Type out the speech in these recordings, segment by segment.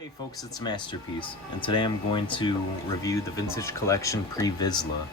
Hey folks, it's Masterpiece, and today I'm going to review the Vintage Collection Pre Vizsla.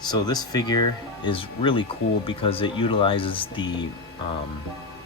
So this figure is really cool because it utilizes the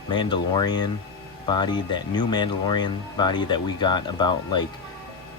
Mandalorian body, that new Mandalorian body that we got about like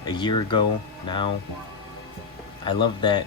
a year ago now. I love that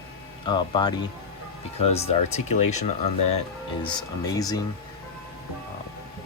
body because the articulation on that is amazing.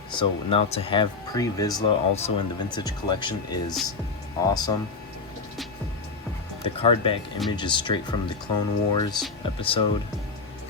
So now to have Pre Vizsla also in the Vintage Collection is awesome. The card back image is straight from the Clone Wars episode.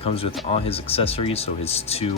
Comes with all his accessories, so his two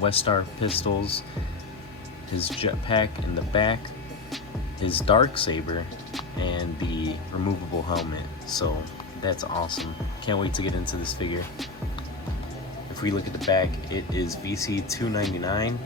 Westar pistols, his jetpack in the back, his Darksaber, and the removable helmet. So that's awesome. Can't wait to get into this figure. If we look at the back, it is VC $299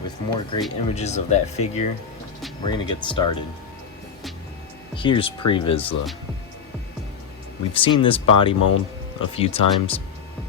with more great images of that figure. We're gonna get started. Here's Pre Vizsla. We've seen this body mold a few times.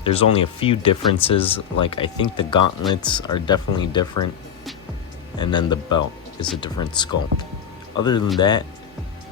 There's only a few differences, like I think the gauntlets are definitely different, and then the belt is a different sculpt. Other than that,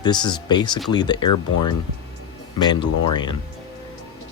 this is basically the airborne Mandalorian,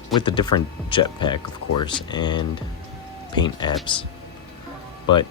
with a different jetpack, of course, and paint apps. But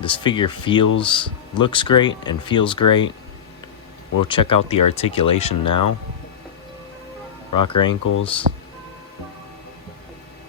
this figure looks great and feels great. We'll check out the articulation now. Rocker ankles,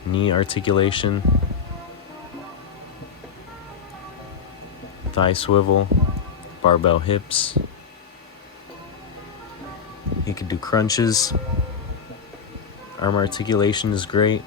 knee articulation, thigh swivel, barbell hips. He can do crunches. Arm articulation is great.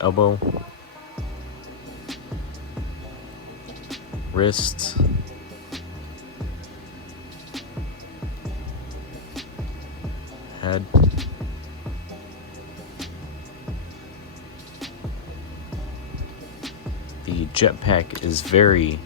Elbow, wrists, head. The jetpack is very,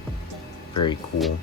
very cool.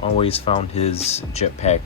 Always found his jetpack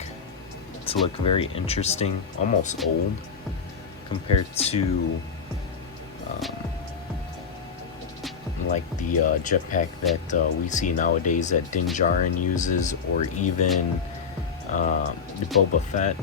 to look very interesting, almost old compared to like the jetpack that we see nowadays that Din Djarin uses, or even the Boba Fett.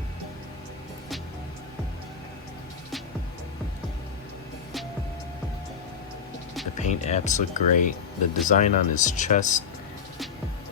The paint apps look great. The design on his chest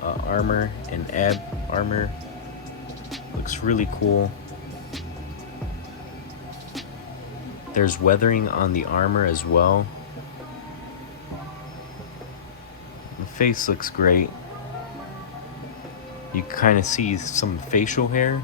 armor and ab armor looks really cool. There's weathering on the armor as well. The face looks great. You kind of see some facial hair.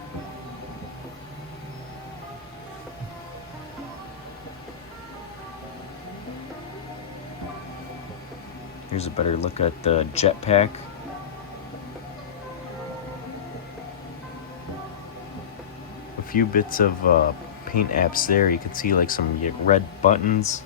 Here's a better look at the jetpack. A few bits of paint apps there. You can see like some red buttons.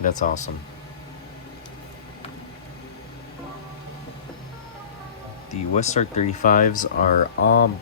That's awesome. The Westar 35s are all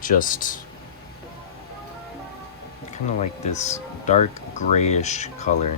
just kind of like this dark grayish color.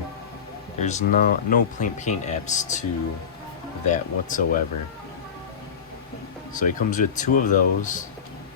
There's no paint apps to that whatsoever. So it comes with two of those.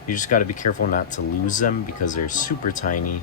You just got to be careful not to lose them because they're super tiny.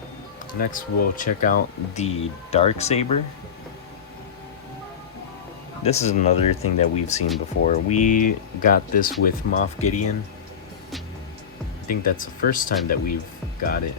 Next, we'll check out the Darksaber. This is another thing that we've seen before. We got this with Moff Gideon. I think that's the first time that we've got it.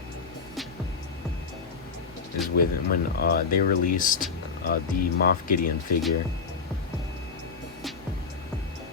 Is with when they released the Moff Gideon figure.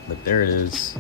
But there it is.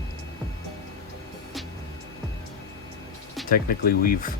Technically, we've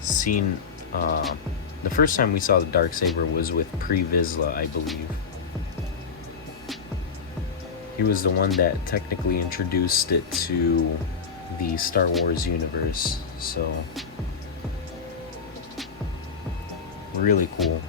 seen the first time we saw the Darksaber was with Pre Vizsla, I believe. He was the one that technically introduced it to the Star Wars universe, so really cool.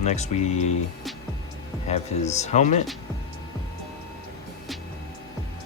Next we have his helmet.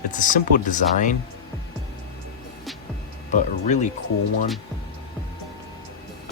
It's a simple design, but a really cool one.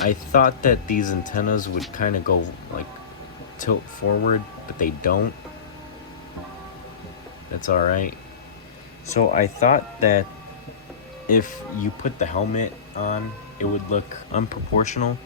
I thought that these antennas would kind of go like tilt forward, but they don't. That's alright. So I thought that if you put the helmet on, it would look unproportional,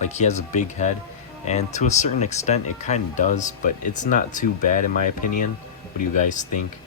like he has a big head, and to a certain extent it kind of does, but it's not too bad in my opinion. What do you guys think?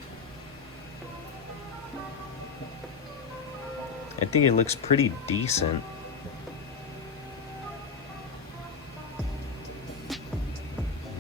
I think it looks pretty decent.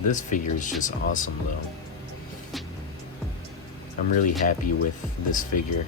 This figure is just awesome though. I'm really happy with this figure.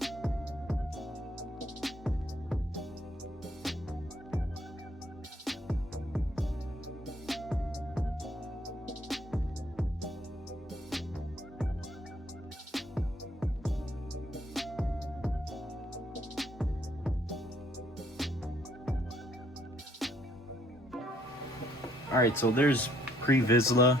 Alright, so there's Pre Vizsla.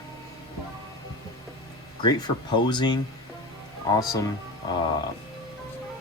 Great for posing. Awesome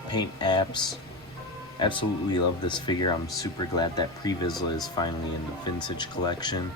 paint apps. Absolutely love this figure. I'm super glad that Pre Vizsla is finally in the vintage collection.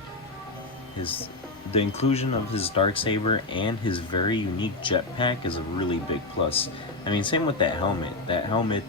The inclusion of his Darksaber and his very unique jetpack is a really big plus. I mean, same with that helmet. That helmet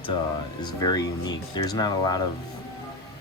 is very unique. There's not a lot of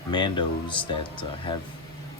Mandos that have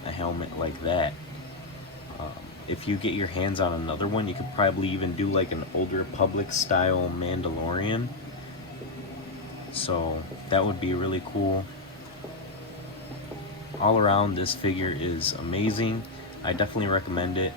a helmet like that. If you get your hands on another one, you could probably even do like an Old Republic style Mandalorian. So that would be really cool. All around, this figure is amazing. I definitely recommend it.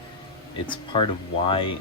It's part of why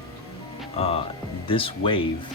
this wave,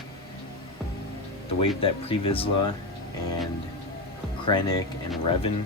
the wave that Pre Vizsla and Krennic and Revan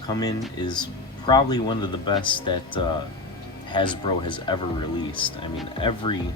come in, is probably one of the best that Hasbro has ever released. I mean, every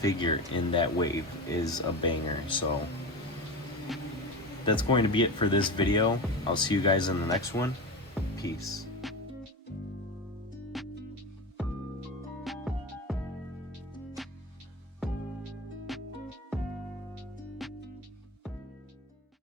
figure in that wave is a banger. So that's going to be it for this video. I'll see you guys in the next one. Peace.